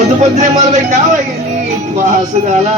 పొద్దు పొద్దునే మొదలు పెట్టావు బాసుగాల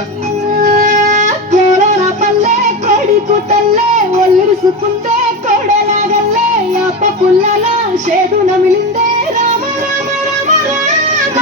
పల్లె కోడి కూతల్లే ఒల్లిరుసుకుంటే కోడలాగల్లే యాప పుల్లల షేడు నమిలిందే రామ రామ రామ రామ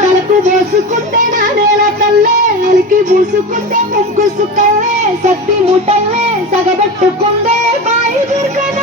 తలకు పోసుకుంటే నా నేల తల్లే అలికి పూసుకుంటే ముగ్గు సుక్కల్లే సత్తి ముట్టల్లే సగబట్టుకుందే బాయి దుర్గన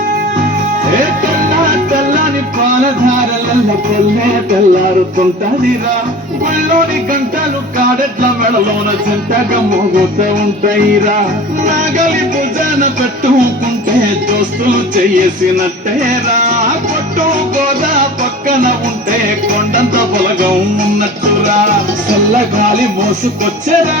పాలధారల పొల్లే తెల్లారుతుంటదిరా గుళ్ళోని గంటలు కాడెట్ల మెడలోన చింతగా మోగుతూ ఉంటాయిరా నాగలి భుజాన పెట్టుకుంటే దోస్తులు చేసినట్టేరా పొట్టు గోదా పక్కన ఉంటే కొండంత బలగం ఉన్నట్టురా చల్లగాలి మోసుకొచ్చేరా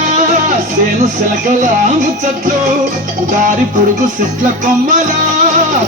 సేను శిలకల ముచ్చట్లు దారి పొడుగు చెట్ల కొమ్మలా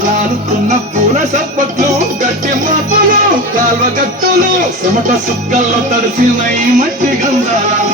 రాలుతున్న పూల సప్పట్లు గట్టి మాపులు కాల్వ గట్టులు చెమట సుక్కల్లో తడిసిన ఈ మట్టి గంధాల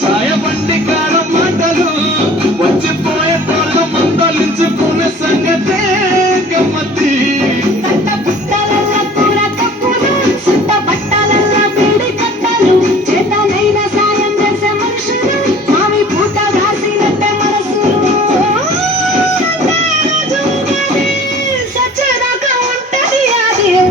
సాయబండి కారం మాటలు వచ్చిపోయే తోళ్ళ మందలించుకునే సంగతే గమ్మతి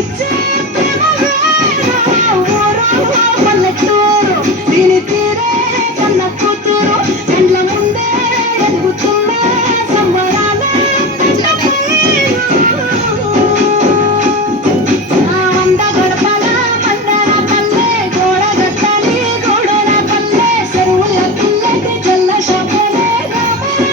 It's